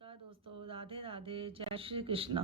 नमस्कार दोस्तों, राधे राधे, जय श्री कृष्णा।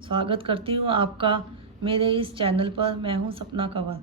स्वागत करती हूँ आपका मेरे इस चैनल पर। मैं हूँ सपना कंवर।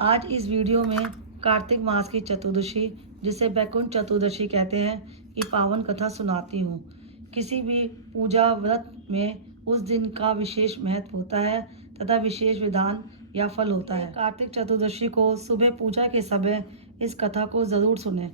आज इस वीडियो में कार्तिक मास की चतुर्दशी, जिसे बैकुंठ चतुर्दशी कहते हैं, की पावन कथा सुनाती हूँ। किसी भी पूजा व्रत में उस दिन का विशेष महत्व होता है तथा विशेष विधान या फल होता है। कार्तिक चतुर्दशी को सुबह पूजा के समय इस कथा को ज़रूर सुने।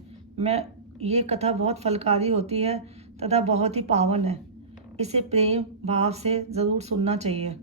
ये कथा बहुत फलकारी होती है तथा बहुत ही पावन है। इसे प्रेम भाव से ज़रूर सुनना चाहिए।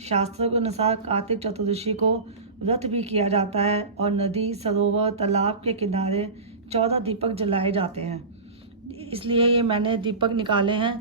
शास्त्रों के अनुसार कार्तिक चतुर्दशी को व्रत भी किया जाता है और नदी, सरोवर, तालाब के किनारे 14 दीपक जलाए जाते हैं। इसलिए ये मैंने दीपक निकाले हैं,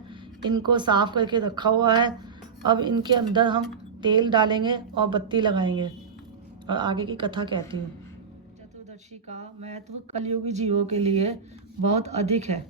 इनको साफ करके रखा हुआ है। अब इनके अंदर हम तेल डालेंगे और बत्ती लगाएंगे और आगे की कथा कहती हूँ। चतुर्दशी का महत्व कलयुगी जीवों के लिए बहुत अधिक है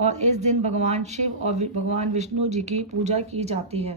और इस दिन भगवान शिव और भगवान विष्णु जी की पूजा की जाती है।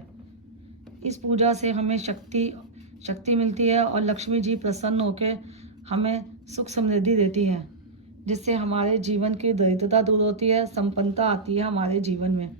इस पूजा से हमें शक्ति मिलती है और लक्ष्मी जी प्रसन्न होकर हमें सुख समृद्धि देती हैं, जिससे हमारे जीवन की दरिद्रता दूर होती है, संपन्नता आती है हमारे जीवन में।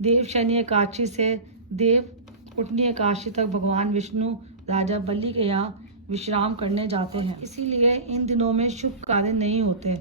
देव शयनी एकादशी से देव उठनी एकादशी तक भगवान विष्णु राजा बलि के यहाँ विश्राम करने जाते हैं। इसीलिए इन दिनों में शुभ कार्य नहीं होते।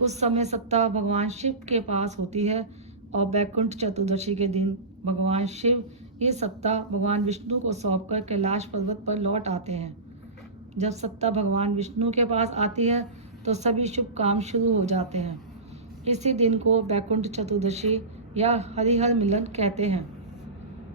उस समय सत्ता भगवान शिव के पास होती है और बैकुंठ चतुर्दशी के दिन भगवान शिव ये सत्ता भगवान विष्णु को सौंपकर कैलाश पर्वत पर लौट आते हैं। जब सत्ता भगवान विष्णु के पास आती है तो सभी शुभ काम शुरू हो जाते हैं। इसी दिन को बैकुंठ चतुर्दशी या हरिहर मिलन कहते हैं।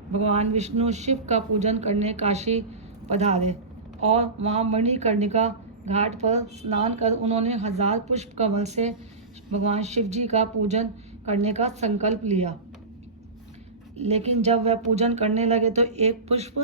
भगवान विष्णु शिव का पूजन करने काशी पधारे और वहाँ मणिकर्णिका घाट पर स्नान कर उन्होंने 1000 पुष्प कमल से भगवान शिव जी का पूजन करने का संकल्प लिया। लेकिन जब वह पूजन करने लगे तो एक पुष्प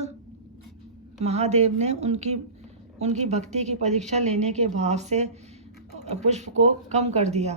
महादेव ने उनकी भक्ति की परीक्षा लेने के भाव से पुष्प को कम कर दिया,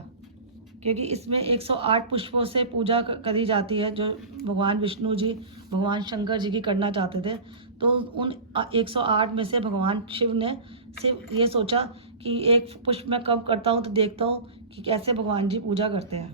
क्योंकि इसमें 108 पुष्पों से पूजा करी जाती है जो भगवान विष्णु जी भगवान शंकर जी की करना चाहते थे। तो उन 108 में से भगवान शिव ने सिर्फ ये सोचा कि एक पुष्प मैं कम करता हूँ तो देखता हूँ कि कैसे भगवान जी पूजा करते हैं।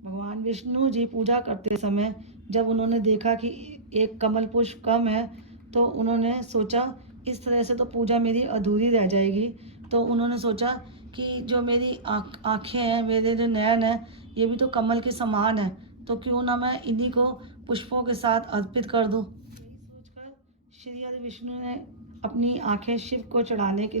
भगवान विष्णु जी पूजा करते समय जब उन्होंने देखा कि एक कमल पुष्प कम है तो उन्होंने सोचा इस तरह से तो पूजा मेरी अधूरी रह जाएगी। तो उन्होंने सोचा कि जो मेरी आँखें हैं, मेरे जो नयन है, ये भी तो कमल के समान है, तो क्यों ना मैं इन्हीं को पुष्पों के साथ अर्पित कर दूँ। यही सोचकर श्री हरि विष्णु ने अपनी आँखें शिव को चढ़ाने के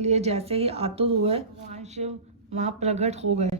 लिए जैसे ही आतुर हुए, भगवान शिव वहाँ प्रकट हो गए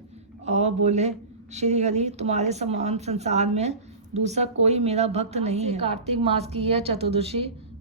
और बोले, श्री हरि, तुम्हारे समान संसार में दूसरा कोई मेरा भक्त नहीं है। कार्तिक मास की यह चतुर्दशी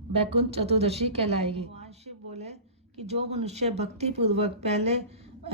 बैकुंठ चतुर्दशी कहलाएगी। भगवान शिव बोले कि जो मनुष्य भक्ति पूर्वक पहले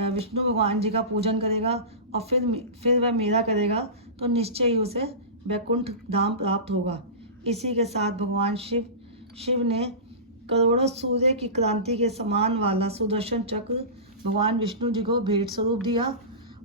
विष्णु भगवान जी का पूजन करेगा और फिर वह मेरा करेगा तो निश्चय ही उसे बैकुंठ धाम प्राप्त होगा। इसी के साथ भगवान शिव ने करोड़ों सूर्य की क्रांति के समान वाला सुदर्शन चक्र भगवान विष्णु जी को भेंट स्वरूप दिया।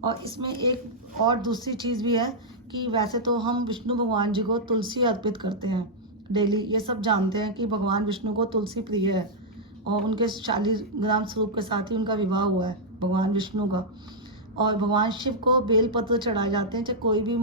और इसमें एक और दूसरी चीज़ भी है कि वैसे तो हम विष्णु भगवान जी को तुलसी अर्पित करते हैं डेली। ये सब जानते हैं कि भगवान विष्णु को तुलसी प्रिय है और उनके शालिग्राम स्वरूप के साथ ही उनका विवाह हुआ है भगवान विष्णु का। और भगवान शिव को बेलपत्र चढ़ाए जाते हैं, चाहे कोई भी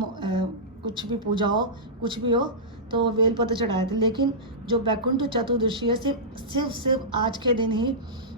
कुछ भी पूजा हो, कुछ भी हो तो बेलपत्र चढ़ाए थे। लेकिन जो बैकुंठ चतुर्दशी है सिर्फ आज के दिन ही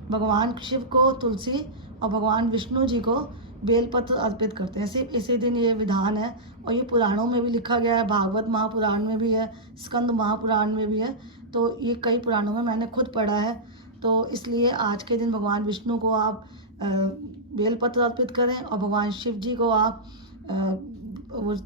भगवान शिव को तुलसी और भगवान विष्णु जी को बेलपत्र अर्पित करते हैं। सिर्फ इसी दिन ये विधान है और ये पुराणों में भी लिखा गया है। भागवत महापुराण में भी है, स्कंद महापुराण में भी है। तो ये कई पुराणों में मैंने खुद पढ़ा है। तो इसलिए आज के दिन भगवान विष्णु को आप बेलपत्र अर्पित करें और भगवान शिव जी को आप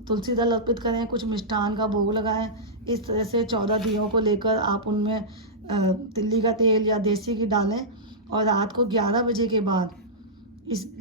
तुलसी दल अर्पित करें, कुछ मिष्ठान का भोग लगाएं। इस तरह से 14 दियों को लेकर आप उनमें तिल्ली का तेल या देसी घी डालें और रात को 11 बजे के बाद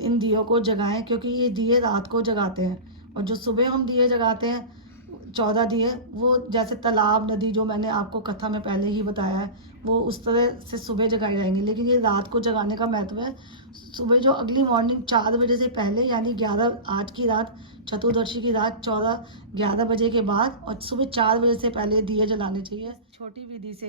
इन दियों को जगाएं, क्योंकि ये दिए रात को जगाते हैं। और जो सुबह हम दिए जगाते हैं 14 दिए, वो जैसे तालाब, नदी, जो मैंने आपको कथा में पहले ही बताया है, वो उस तरह से सुबह जगाए जाएंगे। लेकिन ये रात को जगाने का महत्व है। सुबह जो अगली मॉर्निंग 4 बजे से पहले, यानी 11 आज की रात, चतुर्दशी की रात 11 बजे के बाद और सुबह 4 बजे से पहले दिए जलाने चाहिए। छोटी विधि से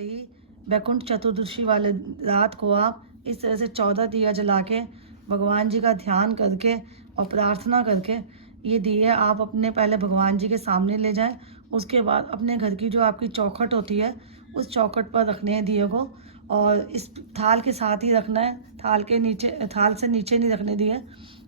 ही बैकुंठ चतुर्दशी वाले रात को आप इस तरह से 14 दिया जला के भगवान जी का ध्यान करके और प्रार्थना करके ये दिए आप अपने पहले भगवान जी के सामने ले जाएं। उसके बाद अपने घर की जो आपकी चौखट होती है उस चौखट पर रखने हैं दिए को, और इस थाल के साथ ही रखना है, थाल के नीचे, थाल से नीचे नहीं रखने दिए,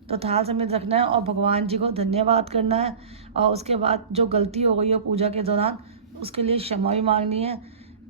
तो थाल समेत रखना है और भगवान जी को धन्यवाद करना है। और उसके बाद जो गलती हो गई हो पूजा के दौरान उसके लिए क्षमा भी मांगनी है।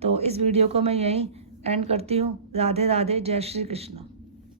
तो इस वीडियो को मैं यहीं एंड करती हूँ। राधे राधे, जय श्री कृष्ण।